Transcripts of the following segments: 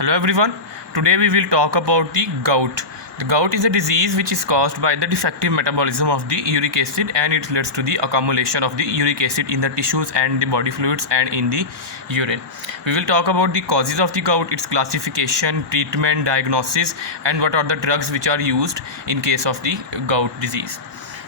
Hello everyone. Today we will talk about the gout. The gout is a disease which is caused by the defective metabolism of the uric acid, and it leads to the accumulation of the uric acid in the tissues and the body fluids and in the urine. We will talk about the causes of the gout, its classification, treatment, diagnosis, and what are the drugs which are used in case of the gout disease.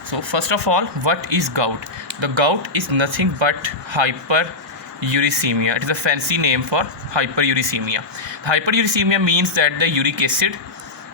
So first of all, what is gout? The gout is nothing but hyperuricemia. It is a fancy name for hyperuricemia. Hyperuricemia means that the uric acid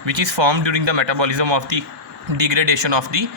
which is formed during the metabolism of the degradation of the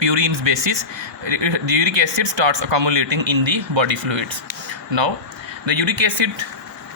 purines basis, the uric acid starts accumulating in the body fluids. Now the uric acid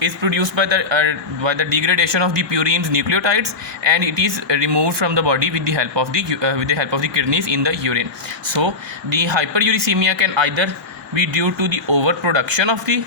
is produced by the degradation of the purines nucleotides, and it is removed from the body with the help of the kidneys in the urine. So the hyperuricemia can either be due to the overproduction of the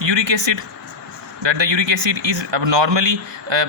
uric acid, that the uric acid is abnormally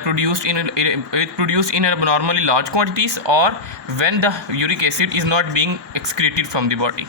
produced in abnormally large quantities, or when the uric acid is not being excreted from the body,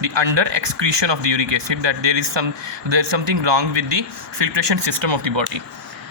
the under excretion of the uric acid, that there is something wrong with the filtration system of the body.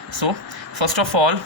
So first of all,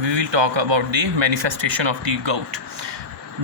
we will talk about the manifestation of the gout.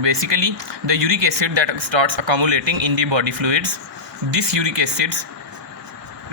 Basically, the uric acid that starts accumulating in the body fluids, this uric acid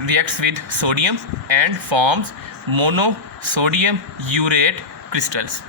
reacts with sodium and forms monosodium urate crystals.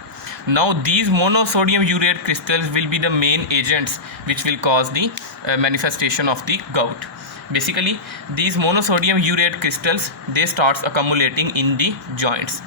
Now these monosodium urate crystals will be the main agents which will cause the manifestation of the gout. Basically, these monosodium urate crystals, they starts accumulating in the joints.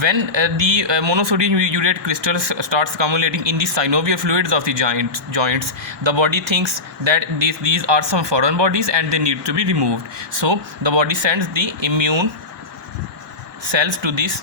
When the monosodium urate crystals starts accumulating in the synovial fluids of the joints, the body thinks that these are some foreign bodies and they need to be removed. So the body sends the immune cells to these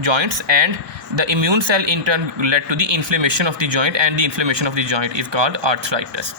joints, and the immune cell in turn led to the inflammation of the joint, and the inflammation of the joint is called arthritis.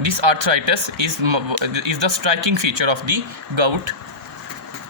This arthritis is the striking feature of the gout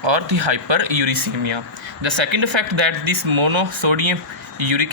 or the hyperuricemia. The second effect that this monosodium urate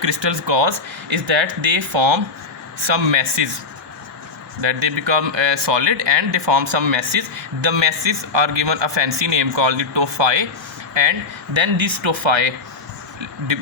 crystals cause is that they form some masses, that they become solid and they form some masses. The masses are given a fancy name called the tophi, and then these tophi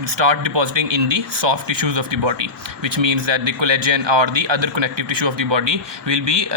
start depositing in the soft tissues of the body, which means that the collagen or the other connective tissue of the body will be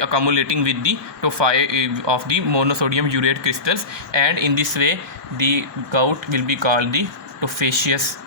accumulating with the tophi of the monosodium urate crystals, and in this way the gout will be called the tophaceous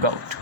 gout.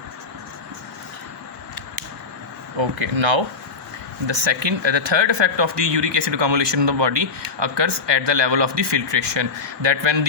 Okay, now the third effect of the uric acid accumulation in the body occurs at the level of the filtration, that when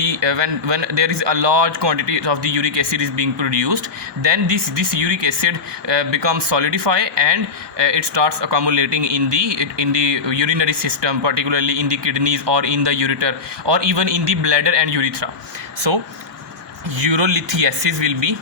there is a large quantity of the uric acid is being produced, then this uric acid becomes solidify, and it starts accumulating in the urinary system, particularly in the kidneys or in the ureter or even in the bladder and urethra. So urolithiasis will be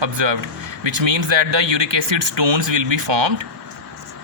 observed, which means that the uric acid stones will be formed,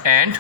and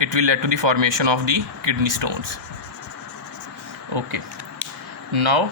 it will lead to the formation of the kidney stones. Okay, now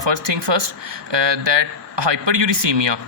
first thing first, that hyperuricemia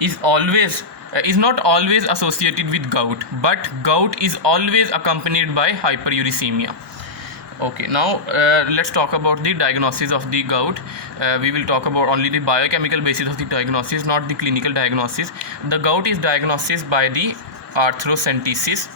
is not always associated with gout, but gout is always accompanied by hyperuricemia. Okay, now let's talk about the diagnosis of the gout. We will talk about only the biochemical basis of the diagnosis, not the clinical diagnosis. The gout is diagnosed by the arthrocentesis,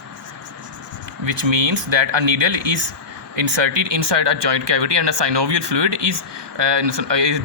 which means that a needle is inserted inside a joint cavity and a synovial fluid is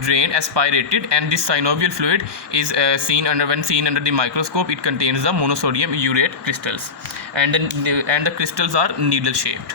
drained, aspirated, and this synovial fluid is when seen under the microscope, it contains the monosodium urate crystals, and the crystals are needle shaped.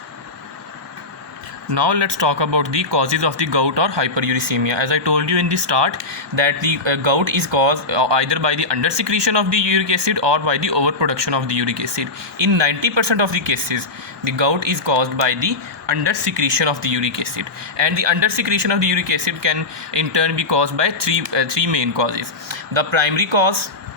Now let's talk about the causes of the gout or hyperuricemia. As I told you in the start, that the gout is caused either by the under secretion of the uric acid or by the overproduction of the uric acid. In 90% of the cases, the gout is caused by the under secretion of the uric acid, and the under secretion of the uric acid can in turn be caused by three main causes. The primary cause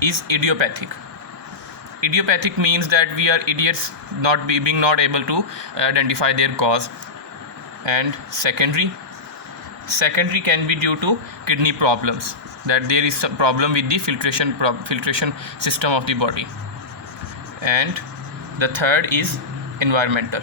is idiopathic. Idiopathic means that we are idiots, being not able to identify their cause. And secondary can be due to kidney problems, that there is some problem with the filtration system of the body. And the third is environmental,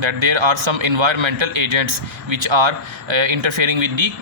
that there are some environmental agents which are interfering with the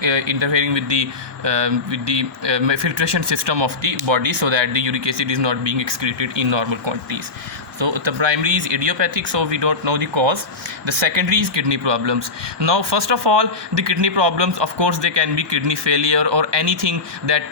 filtration system of the body, so that the uric acid is not being excreted in normal quantities. So the primary is idiopathic, so we don't know the cause. The secondary is kidney problems. Now first of all, the kidney problems, of course they can be kidney failure or anything that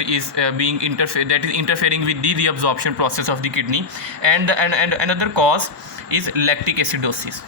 is interfering with the reabsorption process of the kidney. And another cause is lactic acidosis.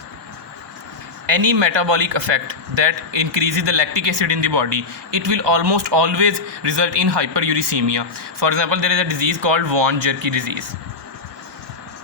Any metabolic effect that increases the lactic acid in the body, it will almost always result in hyperuricemia. For example, there is a disease called Vaughan-Jancke disease.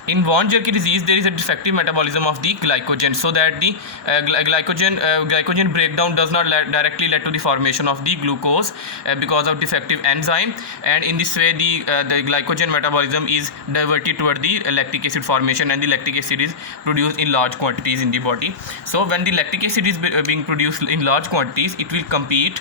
In Vaughan-Jancke disease, there is a defective metabolism of the glycogen, so that the glycogen breakdown does not directly lead to the formation of the glucose because of defective enzyme, and in this way the glycogen metabolism is diverted toward the lactic acid formation, and the lactic acid is produced in large quantities in the body. So when the lactic acid is being produced in large quantities, it will compete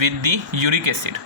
with the uric acid.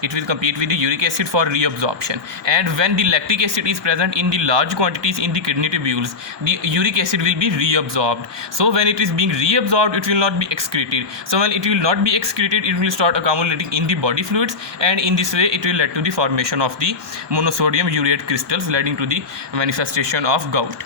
It will compete with the uric acid for reabsorption, and when the lactic acid is present in the large quantities in the kidney tubules, the uric acid will be reabsorbed. So when it is being reabsorbed, it will not be excreted. So when it will not be excreted, it will start accumulating in the body fluids, and in this way it will lead to the formation of the monosodium urate crystals, leading to the manifestation of gout.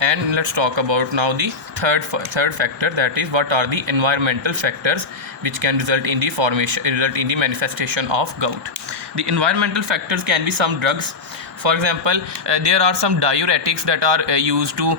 And let's talk about now the third factor, that is what are the environmental factors which can result in the manifestation of gout. The environmental factors can be some drugs. For example, there are some diuretics that are used to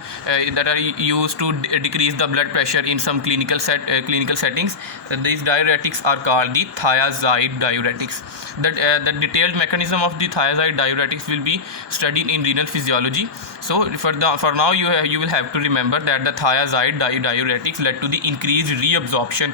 decrease the blood pressure in some clinical settings. These diuretics are called the thiazide diuretics. The detailed mechanism of the thiazide diuretics will be studied in renal physiology. So for now you will have to remember that the thiazide diuretics led to the increased reabsorption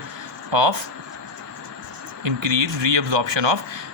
of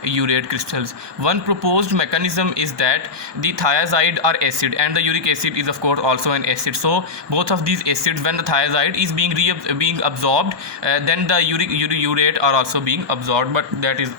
urate crystals. One proposed mechanism is that the thiazide are acid and the uric acid is of course also an acid. So both of these acids, when the thiazide is being absorbed, then the urate are also being absorbed, but that is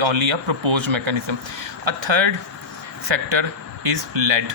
only a proposed mechanism. A third factor is lead.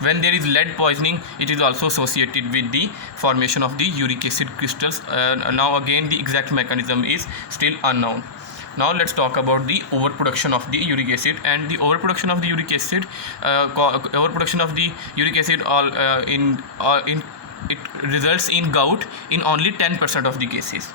When there is lead poisoning, it is also associated with the formation of the uric acid crystals. Now again the exact mechanism is still unknown. Now let's talk about the overproduction of the uric acid. And the overproduction of the uric acid, it results in gout in only 10% of the cases.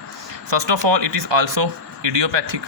First of all, it is also idiopathic,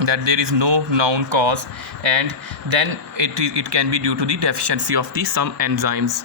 that there is no known cause, and then it can be due to the deficiency of some enzymes.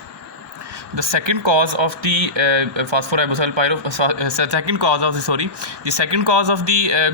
The second cause of the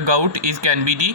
gout can be the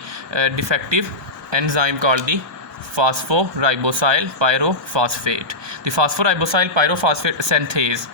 defective enzyme called the phosphoribosyl pyrophosphate. The phosphoribosyl pyrophosphate synthase.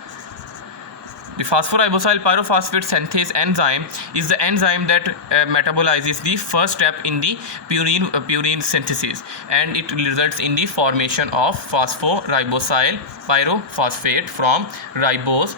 The phosphoribosyl pyrophosphate synthase enzyme is the enzyme that metabolizes the first step in the purine synthesis, and it results in the formation of phosphoribosyl pyrophosphate from ribose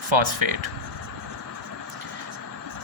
phosphate.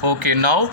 Okay, now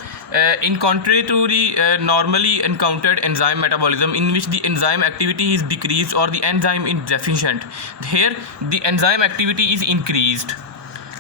in contrary to the normally encountered enzyme metabolism, in which the enzyme activity is decreased or the enzyme is deficient, here the enzyme activity is increased.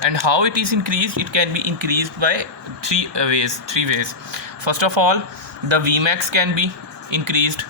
And how it is increased? It can be increased by three ways. First of all, the Vmax can be increased,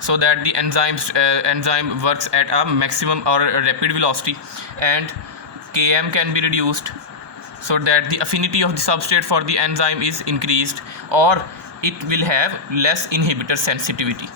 so that the enzyme works at a maximum or a rapid velocity, and Km can be reduced, so that the affinity of the substrate for the enzyme is increased, or it will have less inhibitor sensitivity.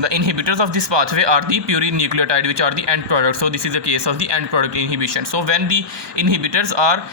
The inhibitors of this pathway are the purine nucleotide, which are the end product. So this is the case of the end product inhibition. So when the inhibitors are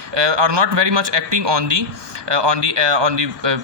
not very much acting on the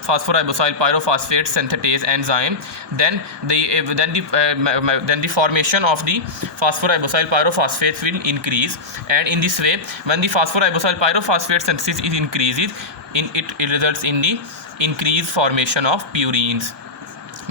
phosphoribosyl pyrophosphate synthetase enzyme, then the formation of the phosphoribosyl pyrophosphates will increase, and in this way, when the phosphoribosyl pyrophosphate synthesis increases, it results in the increased formation of purines.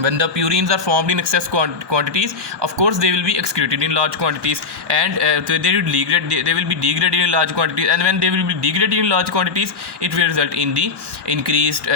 When the purines are formed in excess quantities, of course they will be excreted in large quantities, and they will be degraded in large quantities, and when they will be degraded in large quantities, it will result in the increased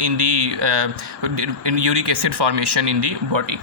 in uric acid formation in the body.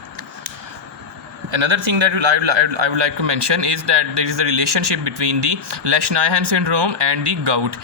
Another thing that I would like to mention is that there is a relationship between the Lesch-Nyhan syndrome and the gout.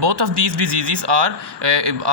Both of these diseases are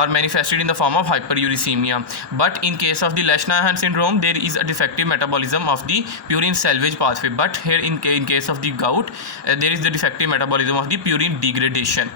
manifested in the form of hyperuricemia. But in case of the Lesch-Nyhan syndrome, there is a defective metabolism of the purine salvage pathway. But here in case of the gout, there is the defective metabolism of the purine degradation.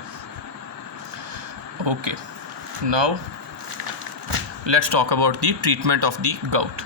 Okay, now let's talk about the treatment of the gout.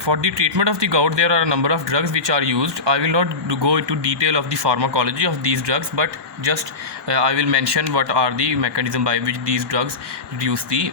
For the treatment of the gout, there are a number of drugs which are used. I will not go into detail of the pharmacology of these drugs, but just I will mention what are the mechanism by which these drugs reduce the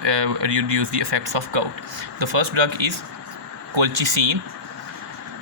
effects of gout. The first drug is colchicine.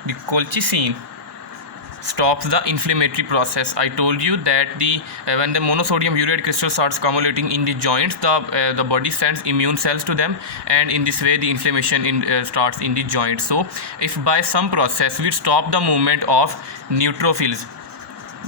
The colchicine stops the inflammatory process. I told you that when the monosodium urate crystal starts accumulating in the joints, the body sends immune cells to them, and in this way the inflammation starts in the joint. So if by some process we stop the movement of neutrophils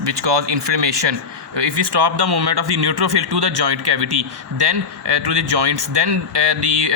which cause inflammation, if we stop the movement of the neutrophil to the joint cavity, then to the joints, then the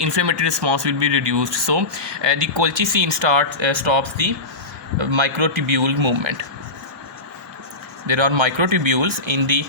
inflammatory response will be reduced. So the colchicine stops the microtubule movement. There are microtubules in the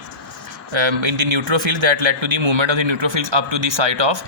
neutrophils that led to the movement of the neutrophils up to the site of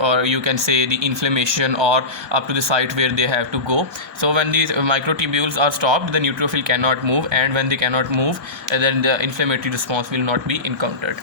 or you can say the inflammation, or up to the site where they have to go. So when these microtubules are stopped, the neutrophil cannot move, and when they cannot move, then the inflammatory response will not be encountered.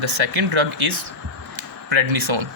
The second drug is prednisone.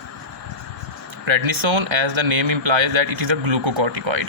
Prednisone, as the name implies, that it is a glucocorticoid,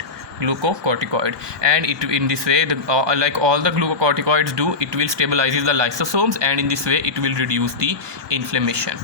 and in this way, like all the glucocorticoids do, it will stabilize the lysosomes, and in this way it will reduce the inflammation.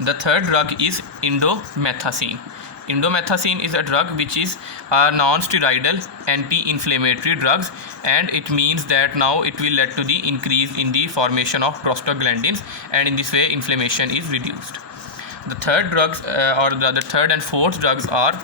The third drug is indomethacin. Indomethacin is a drug which is a non-steroidal anti-inflammatory drugs, and it means that now it will lead to the increase in the formation of prostaglandins, and in this way inflammation is reduced. The third drugs the third and fourth drugs are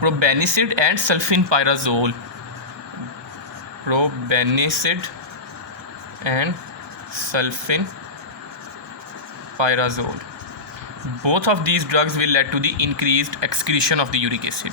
probenecid and sulfenpyrazole. Probenecid and sulfenpyrazole. Both of these drugs will lead to the increased excretion of the uric acid.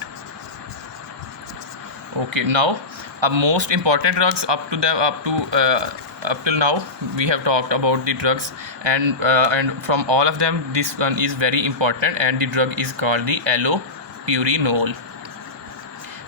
Okay, now most important drugs up till now we have talked about the drugs, and from all of them this one is very important, and the drug is called the allopurinol.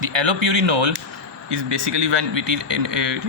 The allopurinol is basically, when it is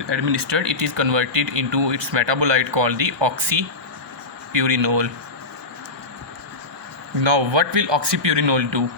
administered, it is converted into its metabolite called the oxypurinol. Now what will oxypurinol do?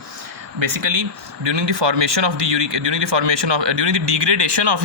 Basically, during the degradation of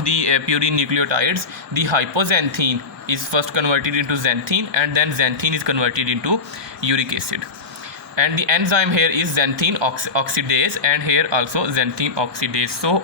the purine nucleotides, the hypoxanthine is first converted into xanthine, and then xanthine is converted into uric acid. And the enzyme here is xanthine oxidase, and here also xanthine oxidase. So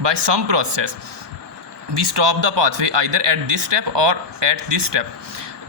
by some process we stop the pathway either at this step or at this step,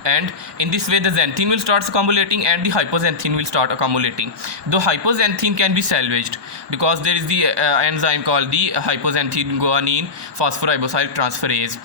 and in this way the xanthine will start accumulating and the hypoxanthine will start accumulating. Though hypoxanthine can be salvaged because there is the enzyme called the hypoxanthine guanine phosphoriboside transferase,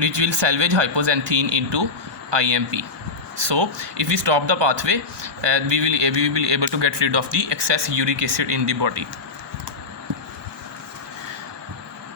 which will salvage hypoxanthine into IMP. So if we stop the pathway, we will be able to get rid of the excess uric acid in the body.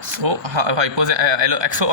So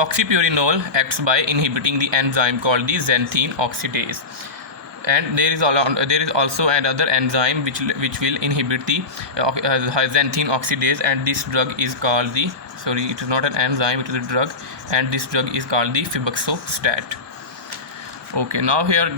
oxypurinol acts by inhibiting the enzyme called the xanthine oxidase, and there is also another enzyme which will inhibit the xanthine oxidase, and this drug is called it is not an enzyme, it is a drug, and this drug is called the febuxostat. Okay, now we are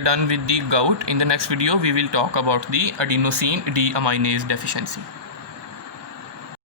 done with the gout. In the next video we will talk about the adenosine deaminase deficiency.